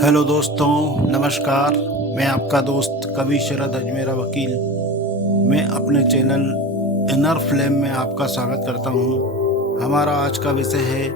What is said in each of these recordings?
Hello दोस्तों, नमस्कार। मैं आपका दोस्त कवि शरद अजमेरा वकील। मैं अपने चैनल इनर फ्लेम में आपका स्वागत करता हूं। हमारा आज का विषय है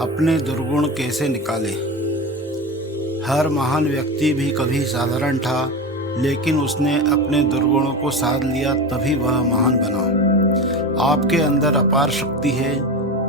अपने दुर्गुण कैसे निकालें। हर महान व्यक्ति भी कभी साधारण था, लेकिन उसने अपने दुर्गुणों को साध लिया, तभी वह महान बना। आपके अंदर अपार शक्ति है,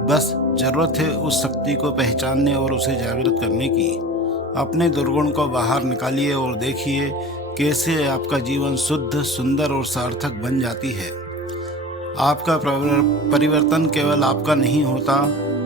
बस जरूरत है उस शक्ति को पहचानने और उसे जागृत करने की। अपने दुर्गुण को बाहर निकालिए और देखिए कैसे आपका जीवन शुद्ध, सुंदर और सार्थक बन जाती है। आपका परिवर्तन केवल आपका नहीं होता,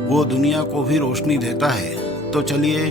वो दुनिया को भी रोशनी देता है। तो चलिए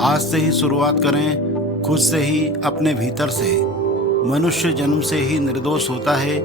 आज से ही शुरुआत करें, खुद से ही, अपने भीतर से। मनुष्य जन्म से ही निर्दोष होता है।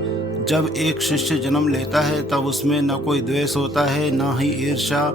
जब एक शिष्य जन्म लेता है तब उसमें न कोई द्वेष होता है, न ही ईर्ष्या,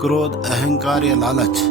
क्रोध, अहंकार या लालच।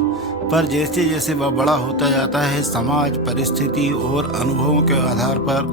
पर जैसे जैसे वह बड़ा होता जाता है, समाज, परिस्थिति और अनुभवों के आधार पर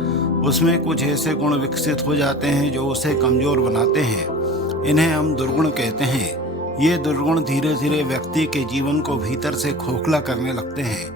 उसमें कुछ ऐसे गुण विकसित हो जाते हैं जो उसे कमज़ोर बनाते हैं। इन्हें हम दुर्गुण कहते हैं। ये दुर्गुण धीरे धीरे व्यक्ति के जीवन को भीतर से खोखला करने लगते हैं।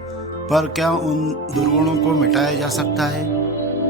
पर क्या उन दुर्गुणों को मिटाया जा सकता है?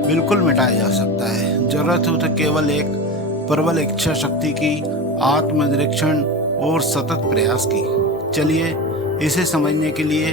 बिल्कुल मिटाया जा सकता है। जरूरत हो तो केवल एक प्रबल इच्छा शक्ति की, आत्मनिरीक्षण और सतत प्रयास की। चलिए इसे समझने के लिए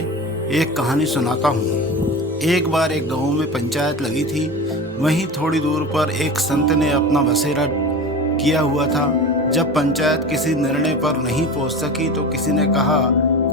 एक कहानी सुनाता हूँ। एक बार एक गांव में पंचायत लगी थी। वहीं थोड़ी दूर पर एक संत ने अपना बसेरा किया हुआ था। जब पंचायत किसी निर्णय पर नहीं पहुँच सकी तो किसी ने कहा,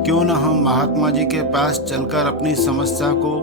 क्यों न हम महात्मा जी के पास चलकर अपनी समस्या को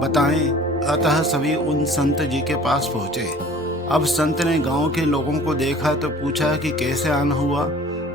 बताएं। अतः सभी उन संत जी के पास पहुँचे। अब संत ने गांव के लोगों को देखा तो पूछा कि कैसे आना हुआ।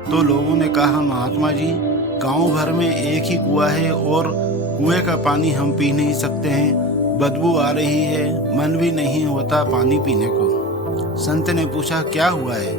तो लोगों ने कहा, महात्मा जी, गांव भर में एक ही कुआं है और कुएं का पानी हम पी नहीं सकते हैं। बदबू आ रही है, मन भी नहीं होता पानी पीने को। संत ने पूछा, क्या हुआ है,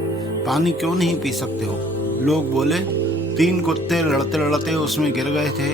पानी क्यों नहीं पी सकते हो? लोग बोले, 3 कुत्ते लड़ते लड़ते उसमें गिर गए थे,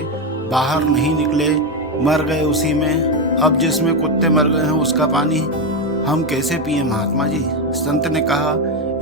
बाहर नहीं निकले, मर गए उसी में। अब जिसमें कुत्ते मर गए हैं उसका पानी हम कैसे पिए महात्मा जी? संत ने कहा,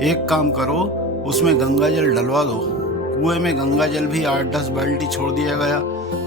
एक काम करो, उसमें गंगा जल डलवा दो। कुएं में गंगा जल भी 8-10 बाल्टी छोड़ दिया गया,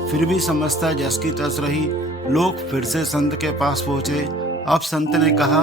फिर भी समस्या जस की तस रही। लोग फिर से संत के पास पहुंचे। अब संत ने कहा,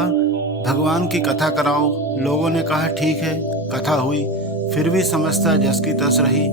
भगवान की कथा कराओ। लोगों ने कहा, ठीक है। कथा हुई, फिर भी समस्या जस की तस रही।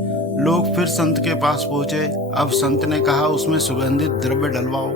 लोग फिर संत के पास पहुंचे। अब संत ने कहा, उसमें सुगंधित द्रव्य डलवाओ।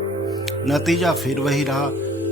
नतीजा फिर वही रहा,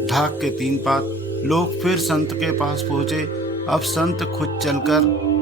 ढाक के 3 पात। लोग फिर संत के पास पहुंचे। अब संत खुद चलकर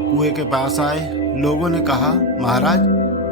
कुएं के पास आए। लोगों ने कहा, महाराज,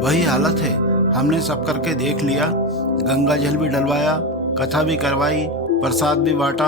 वही हालत है, हमने सब करके देख लिया, गंगा जल भी डलवाया, कथा भी करवाई, प्रसाद भी बांटा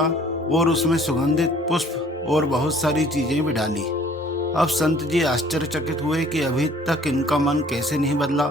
और उसमें सुगंधित पुष्प और बहुत सारी चीजें भी डाली। अब संत जी आश्चर्यचकित हुए कि अभी तक इनका मन कैसे नहीं बदला।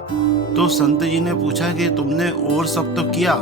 तो संत जी ने पूछा कि तुमने और सब तो किया,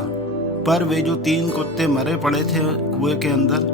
पर वे जो 3 कुत्ते मरे पड़े थे कुएं के अंदर,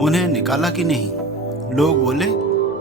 उन्हें निकाला कि नहीं? लोग बोले,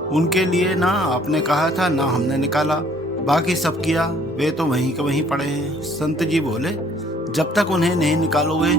उनके लिए ना आपने कहा था, ना हमने निकाला, बाकी सब किया, वे तो वहीं के वहीं पड़े हैं। संत जी बोले, जब तक उन्हें नहीं निकालोगे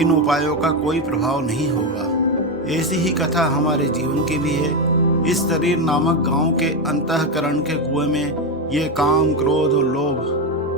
इन उपायों का कोई प्रभाव नहीं होगा। ऐसी ही कथा हमारे जीवन की भी है। इस शरीर नामक गांव के अंतःकरण के कुएं में ये काम, क्रोध और लोभ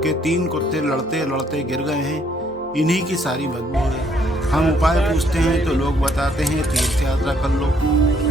के 3 कुत्ते लड़ते लड़ते गिर गए हैं। इन्हीं की सारी बदबू है। हम उपाय पूछते हैं तो लोग बताते हैं, तीर्थ यात्रा कर लो,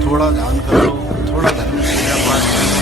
थोड़ा दान कर लो, थोड़ा धर्म पूजा पाठ कर लो।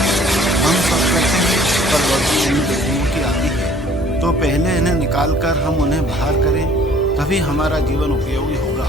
हम सब करते हैं, पर बदबू उन्हीं दुर्गुणों की आती है। तो पहले इन्हें निकाल कर हम उन्हें बाहर करें, तभी हमारा जीवन उपयोगी होगा।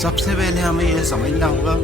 सबसे पहले हमें यह समझना होगा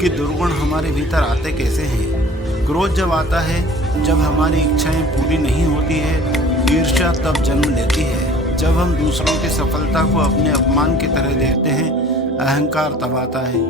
कि दुर्गुण हमारे भीतर आते कैसे हैं। क्रोध जब आता है, जब हमारी इच्छाएं पूरी नहीं होती है। ईर्ष्या तब जन्म लेती है जब हम दूसरों की सफलता को अपने अपमान की तरह देखते हैं। अहंकार तब आता है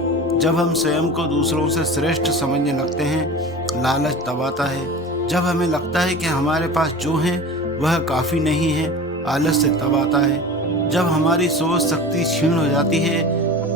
जब हम स्वयं को दूसरों से श्रेष्ठ समझने लगते हैं। लालच तब आता है जब हमें लगता है कि हमारे पास जो है वह काफ़ी नहीं है। आलस्य तब आता है जब हमारी सोच शक्ति क्षीण हो जाती है।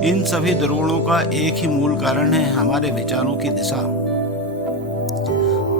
इन सभी दुर्गुणों का एक ही मूल कारण है, हमारे विचारों की दिशा।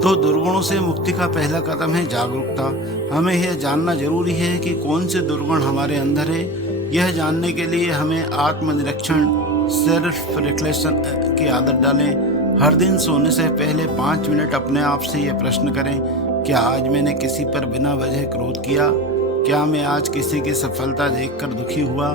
तो दुर्गुणों से मुक्ति का पहला कदम है जागरूकता। हमें यह जानना जरूरी है कि कौन से दुर्गुण हमारे अंदर है। यह जानने के लिए हमें आत्मनिरीक्षण, सेल्फ रिफ्लेक्शन की आदत डालें। हर दिन सोने से पहले 5 मिनट अपने आप से यह प्रश्न करें, क्या आज मैंने किसी पर बिना वजह क्रोध किया? क्या मैं आज किसी की सफलता देखकर दुखी हुआ?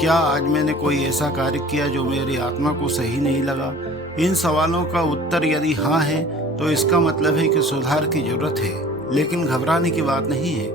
क्या आज मैंने कोई ऐसा कार्य किया जो मेरी आत्मा को सही नहीं लगा? इन सवालों का उत्तर यदि हाँ है तो इसका मतलब है कि सुधार की जरूरत है, लेकिन घबराने की बात नहीं है।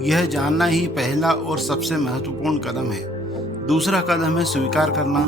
यह जानना ही पहला और सबसे महत्वपूर्ण कदम है। दूसरा कदम है स्वीकार करना।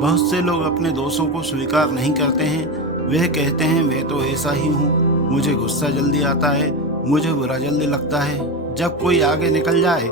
बहुत से लोग अपने दोषों को स्वीकार नहीं करते हैं। वे कहते हैं मैं तो ऐसा ही हूँ, मुझे गुस्सा जल्दी आता है, मुझे बुरा जल्दी लगता है। जब कोई आगे निकल जाए,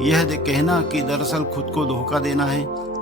यह कहना कि दरअसल खुद को धोखा देना है।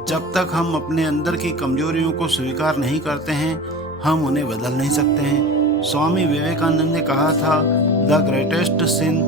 जब तक हम अपने अंदर की कमजोरियों को स्वीकार नहीं करते हैं, हम उन्हें बदल नहीं सकते हैं। स्वामी विवेकानंद ने कहा था, the greatest sin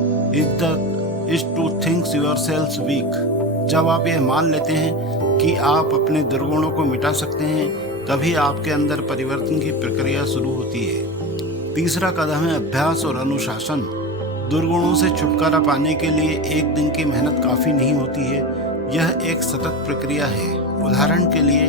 is to think yourself weak. जब आप यह मान लेते हैं कि आप अपने दुर्गुणों को मिटा सकते हैं, तभी आपके अंदर परिवर्तन की प्रक्रिया शुरू होती है। तीसरा कदम है अभ्यास और अनुशासन। दुर्गुणों से छुटकारा पाने के लिए एक दिन की मेहनत काफ़ी नहीं होती है, यह एक सतत प्रक्रिया है। उदाहरण के लिए,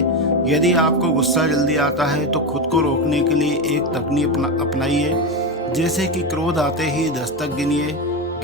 यदि आपको गुस्सा जल्दी आता है तो खुद को रोकने के लिए एक तकनीक अपनाइए, जैसे कि क्रोध आते ही 10 तक गिनिए,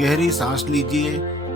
गहरी सांस लीजिए,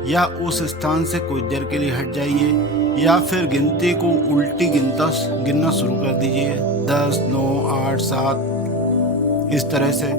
या उस स्थान से कुछ देर के लिए हट जाइए, या फिर गिनती को उल्टी गिनना शुरू कर दीजिए, 10, 9, 8, 7, इस तरह से।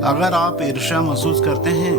अगर आप ईर्ष्या महसूस करते हैं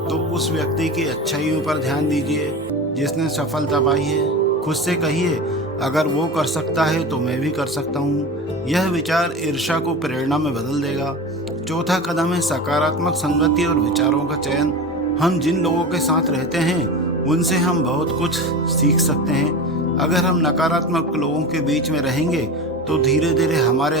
तो उस व्यक्ति की अच्छाइयों पर ध्यान दीजिए जिसने सफलता पाई है। खुद से कहिए, अगर वो कर सकता है तो मैं भी कर सकता हूँ। यह विचार ईर्ष्या को प्रेरणा में बदल देगा। चौथा कदम है सकारात्मक संगति और विचारों का चयन। हम जिन लोगों के साथ रहते हैं उनसे हम बहुत कुछ सीख सकते हैं। अगर हम नकारात्मक लोगों के बीच में रहेंगे तो धीरे धीरे हमारे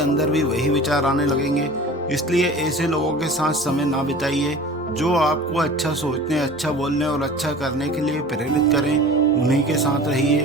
अंदर भी वही विचार आने लगेंगे। इसलिए ऐसे लोगों के साथ समय ना बिताइए जो आपको अच्छा सोचने, अच्छा बोलने और अच्छा करने के लिए प्रेरित करें। उन्हीं के साथ रहिए।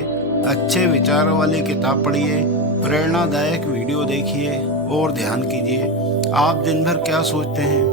अच्छे विचारों वाली किताब पढ़िए, प्रेरणादायक वीडियो देखिए और ध्यान कीजिए आप दिन भर क्या सोचते हैं।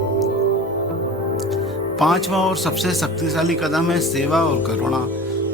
पांचवा और सबसे शक्तिशाली कदम है सेवा और करुणा।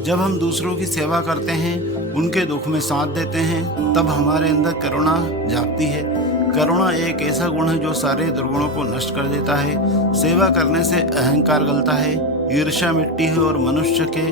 जब हम दूसरों की सेवा करते हैं, उनके दुख में साथ देते हैं, तब हमारे अंदर करुणा जागती है। करुणा एक ऐसा गुण है जो सारे दुर्गुणों को नष्ट कर देता है। सेवा करने से अहंकार गलता है, ईर्ष्या मिटती है और मनुष्य के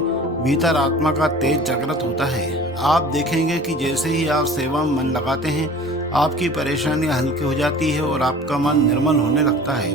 भीतर आत्मा का तेज जागृत होता है। आप देखेंगे कि जैसे ही आप सेवा में मन लगाते हैं, आपकी परेशानियां हल्की हो जाती है और आपका मन निर्मल होने लगता है।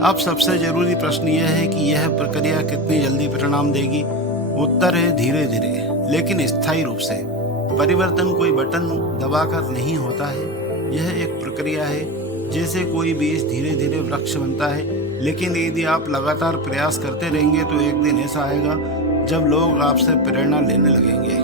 अब सबसे जरूरी प्रश्न यह है कि यह प्रक्रिया कितनी जल्दी परिणाम देगी। उत्तर है धीरे धीरे, लेकिन स्थायी रूप से। परिवर्तन कोई बटन दबाकर नहीं होता है, यह एक प्रक्रिया है। जैसे कोई बीज धीरे धीरे वृक्ष बनता है, लेकिन यदि आप लगातार प्रयास करते रहेंगे तो एक दिन ऐसा आएगा जब लोग आपसे प्रेरणा लेने लगेंगे।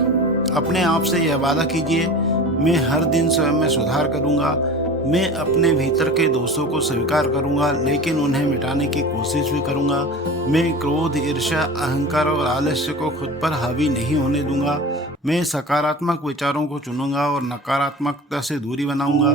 अपने आप से यह वादा कीजिए, मैं हर दिन स्वयं में सुधार करूंगा। मैं अपने भीतर के दोषों को स्वीकार करूंगा, लेकिन उन्हें मिटाने की कोशिश भी करूंगा। मैं क्रोध, ईर्ष्या, अहंकार और आलस्य को खुद पर हावी नहीं होने दूंगा। मैं सकारात्मक विचारों को चुनूंगा और नकारात्मकता से दूरी बनाऊंगा।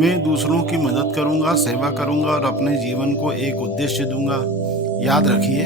मैं दूसरों की मदद करूंगा, सेवा करूंगा और अपने जीवन को एक उद्देश्य दूंगा। याद रखिए,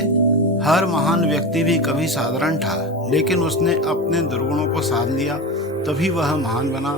हर महान व्यक्ति भी कभी साधारण था, लेकिन उसने अपने दुर्गुणों को साध लिया, तभी वह महान बना।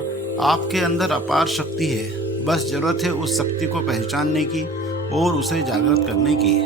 आपके अंदर अपार शक्ति है, बस जरूरत है उस शक्ति को पहचानने की और उसे जागृत करने की।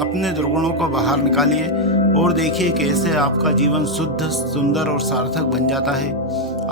अपने दुर्गुणों को बाहर निकालिए और देखिए कैसे आपका जीवन शुद्ध, सुंदर और सार्थक बन जाता है।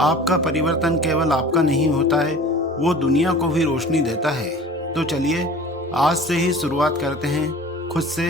आपका परिवर्तन केवल आपका नहीं होता है, वो दुनिया को भी रोशनी देता है। तो चलिए आज से ही शुरुआत करते हैं, खुद से,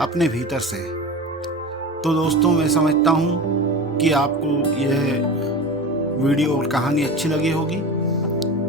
अपने भीतर से। तो दोस्तों, मैं समझता हूँ कि आपको यह वीडियो और कहानी अच्छी लगी होगी।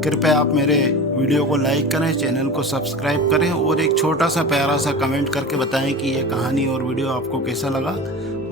कृपया आप मेरे वीडियो को लाइक करें, चैनल को सब्सक्राइब करें और एक छोटा सा प्यारा सा कमेंट करके बताएं कि ये कहानी और वीडियो आपको कैसा लगा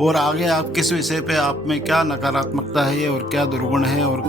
और आगे आप किस विषय पे आप में क्या नकारात्मकता है और क्या दुर्गुण है और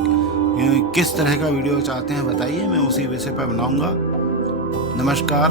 किस तरह का वीडियो चाहते हैं बताइए, मैं उसी विषय पर बनाऊंगा। नमस्कार।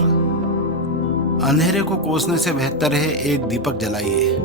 अंधेरे को कोसने से बेहतर है एक दीपक जलाइए।